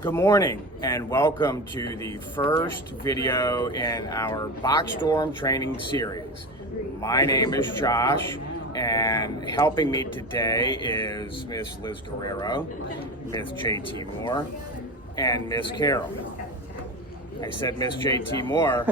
Good morning and welcome to the first video in our BOXSTORM training series. My name is Josh and helping me today is Miss Liz Guerrero, Miss JT Moore, and Miss Carol. I said Miss JT Moore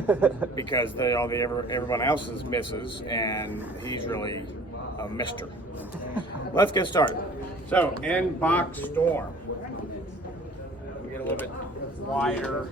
because everyone else is Mrs. and he's really a Mr. Let's get started. So in BOXSTORM, get a little bit wider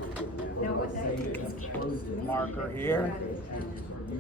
marker here.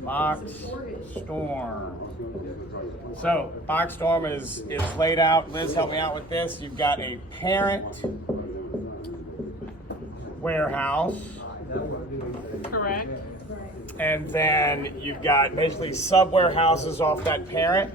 BOXSTORM. So BOXSTORM is laid out. Liz, help me out with this. You've got a parent warehouse. Correct. And then you've got basically sub warehouses off that parent.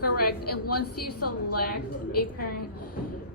Correct. And once you select a parent,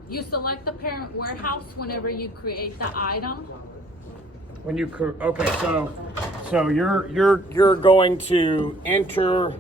you select the parent warehouse whenever you create the item. When you so you're going to enter. A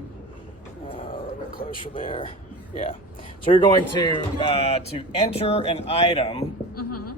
bit closer there. Yeah. So you're going to enter an item. Mm-hmm.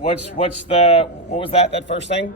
What was that first thing?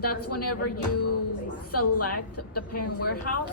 That's whenever you select the parent warehouse.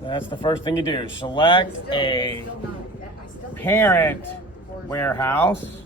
That's the first thing you do. Select a parent warehouse.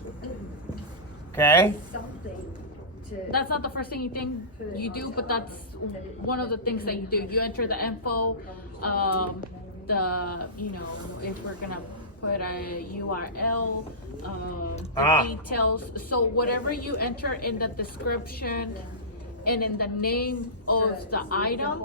Okay. That's not the first thing you do, but that's one of the things that you do. You enter the info, if we're gonna put a URL, the details. So whatever you enter in the description and in the name of the item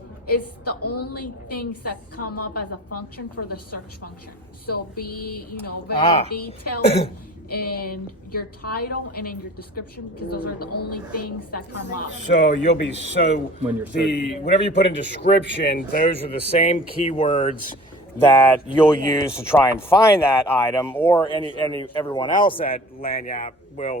is the only things that come up as a function for the search function. So be, very detailed in your title and in your description because those are the only things that come up. So you'll be whatever you put in description, those are the same keywords that you'll use to try and find that item, or everyone else at Lanyap will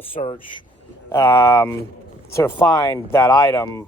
search to find that item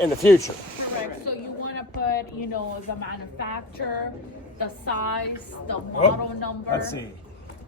in the future. Correct. So you want to put, the manufacturer, the size, the model number. Let's see.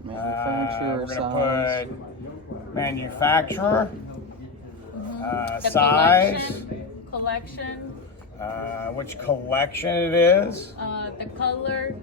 Manufacturer, we're gonna put manufacturer, The size, collection, which collection it is, the color,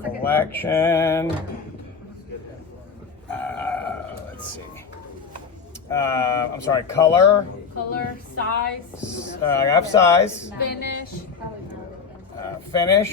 collection. Let's see. I'm sorry, color, size, I have size, finish, finish,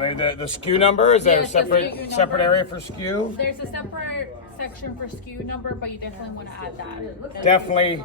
maybe the SKU number, is there a Yes, the SKU number. separate area for SKU? There's a separate section for SKU number, but you definitely want to add that. Definitely.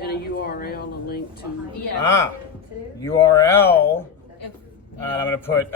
And a URL, a link to. Yeah. URL, If, I'm going to put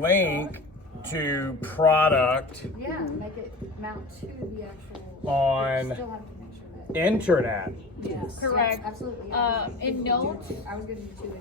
link to product Yeah, make it mount to the actual. on Still have to make sure that. internet. Yes, Correct. yes, absolutely. in notes, I was gonna do two.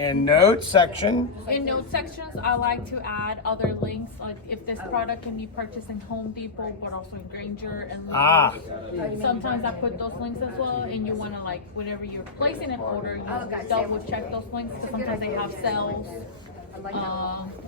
In notes section, in note sections, I like to add other links, like if this product can be purchased in Home Depot, but also in Granger and Lowe's. Sometimes I put those links as well, and you want to whenever you're placing an order, you double check those links because sometimes they have sales.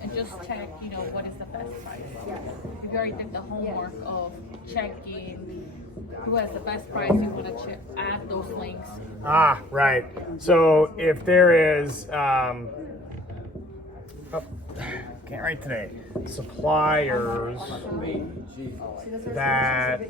And just check, what is the best price. If you already did the homework of checking who has the best price, you want to add those links. right. So if there is, can't write today, suppliers that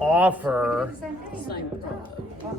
offer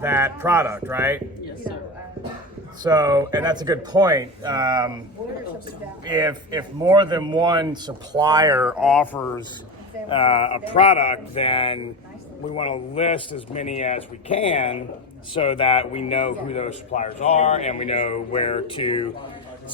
that product, right? Yes, sir. So, and that's a good point. If more than one supplier offers a product, then we want to list as many as we can so that we know who those suppliers are and we know where to.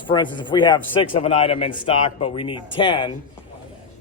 For instance, if we have 6 of an item in stock, but we need 10,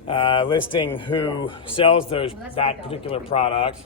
listing who sells that particular product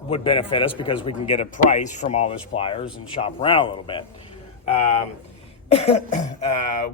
would benefit us because we can get a price from all the suppliers and shop around a little bit.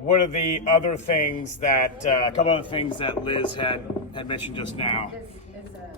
What are the other things that, a couple other things that Liz had mentioned just now?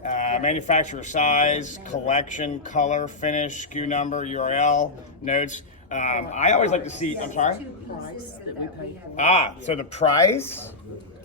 Manufacturer size, collection, color, finish, SKU number, URL, notes. I always like to see, I'm sorry? price that we pay for. So the price,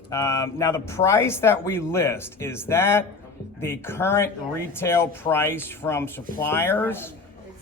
now the price that we list, is that the current retail price from suppliers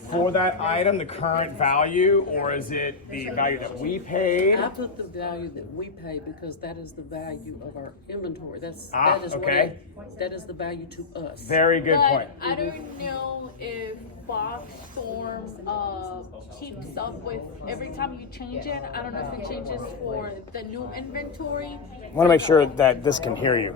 for that item, the current value, or is it the value that we paid? I put the value that we pay because that is the value of our inventory. That is okay. that is the value to us. Very good But point. I don't know if BOXSTORM keeps up with every time you change it. I don't know if it changes for the new inventory. I want to make sure that this can hear you.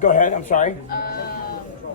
Go ahead, I'm sorry.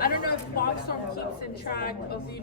I don't know if BOXSTORM keeps in track of, we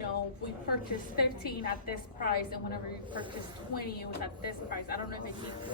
purchased 15 at this price, and whenever you purchased 20, it was at this price. I don't know if it keeps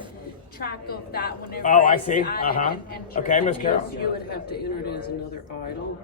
track of that whenever. Oh, I it's see. added and entered. Okay, Miss Carol. You would have to enter it as another item.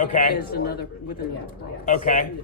Okay. As another within that price. Okay.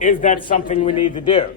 Is that something we need to do?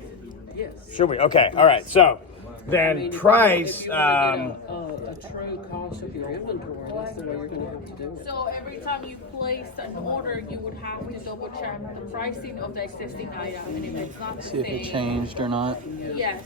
Yes. Should we? Okay. All right. So then price. If you want to get a true cost of your inventory, that's the way you're going to have to do it. So every time you place an order, you would have to double check the pricing of the existing item, and if it's not the See if it same, changed or not. yes.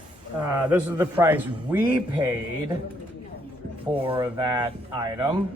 This is the price we paid for that item.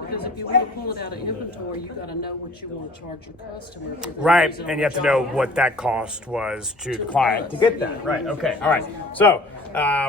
Because if you want to pull it out of inventory, you got to know what you want to charge your customer. for the Right, reason and you have to know what that cost was to the client to get that. Right. Okay. All right. So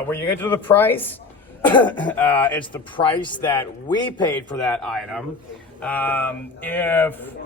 when you get to the price, it's the price that we paid for that item. If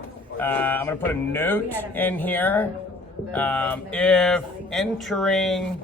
I'm going to put a note in here, if entering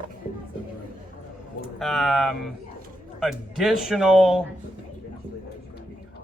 additional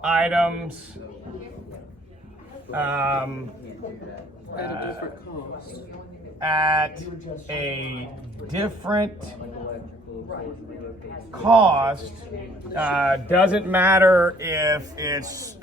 items at a different cost. at a different cost, doesn't matter if it's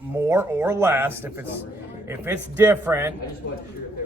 more or less. If it's different,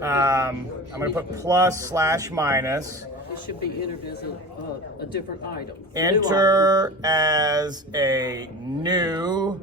I'm going to put plus/minus. It should be entered as a different item. Enter as a new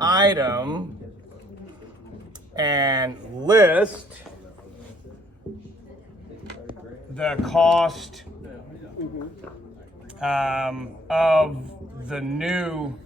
item and list the cost of the new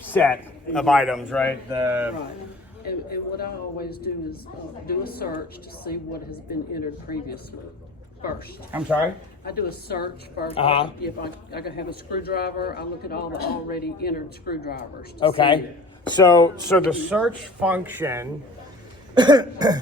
set of items, right? Right. And what I always do is do a search to see what has been entered previously first. I'm sorry? I do a search first. Uh-huh. If I have a screwdriver, I look at all the already entered screwdrivers. To see Okay. it. So the search function, the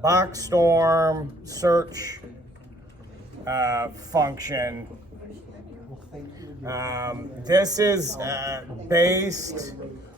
BOXSTORM search function. This is based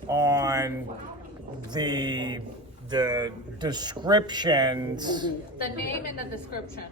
on the descriptions. The name and the description.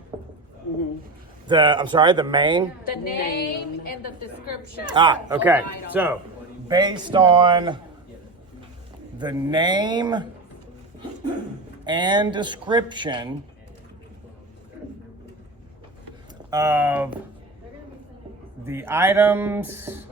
I'm sorry, the main. The name and the description. Okay. Of the item. So, based on the name and description of the items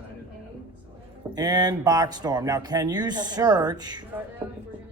in BOXSTORM. Now, can you search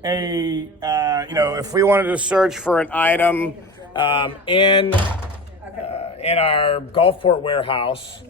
if we wanted to search for an item in our Gulfport warehouse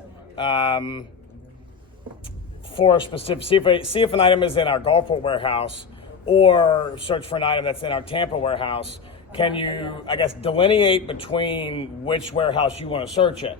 for a specific, see if an item is in our Gulfport warehouse, or search for an item that's in our Tampa warehouse. Can you, I guess, delineate between which warehouse you want to search it?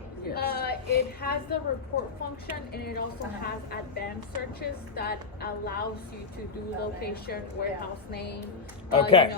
It has the report function, and it also has advanced searches that allows you to do location, warehouse name, Okay.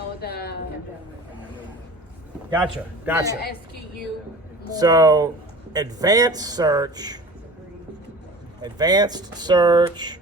Gotcha. the SKU. More. So, advanced search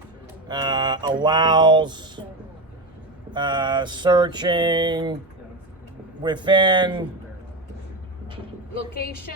allows searching within location,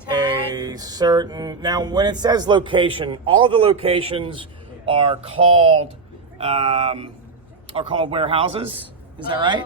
a tag. certain. Now, when it says location, all the locations are called warehouses. Is that right?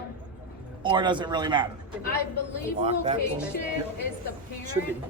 Or does it really matter? I believe Lock that. location is the parent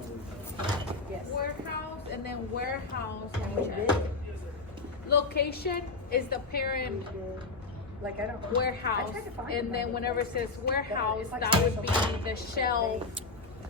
warehouse, and then warehouse. Let me check. Location is the parent Like, I don't. warehouse, I tried to find and them, then but- whenever it says warehouse, It's like that would special. be the shelf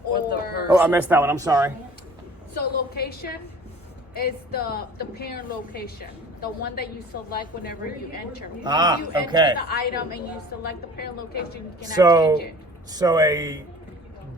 Or the or. Oh, I missed that one. I'm sorry. So location is the parent location, the one that you select whenever you enter. Ah, Once you okay. enter the item and you select the parent location, you can So, change it. so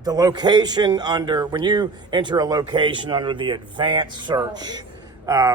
the location under, when you enter a location under the advanced search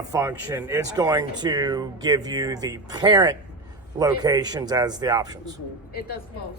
function, it's going to give you the parent locations as the options. It does both.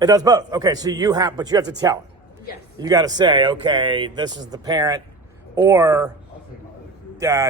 It does both. Okay, so you have to tell it. Yes. You got to say, okay, this is the parent, or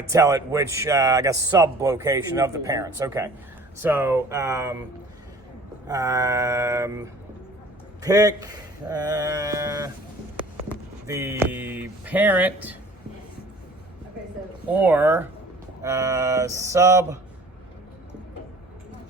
tell it which, I guess, sub location of the parents. Okay, so pick the parent Okay, so or sub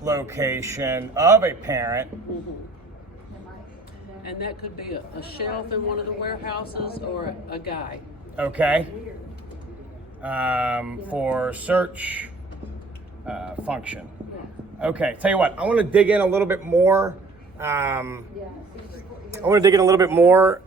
location of a parent. And that could be a shelf in one of the warehouses or a guy. Okay. For search function. Okay, tell you what, I want to dig in a little bit more. I want to dig in a little bit more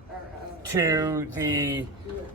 to the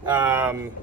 Adding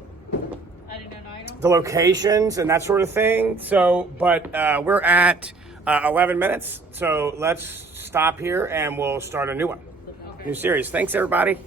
an item. the locations and that sort of thing. So, but we're at 11 minutes, so let's stop here and we'll start a new one. New series. Thanks, everybody.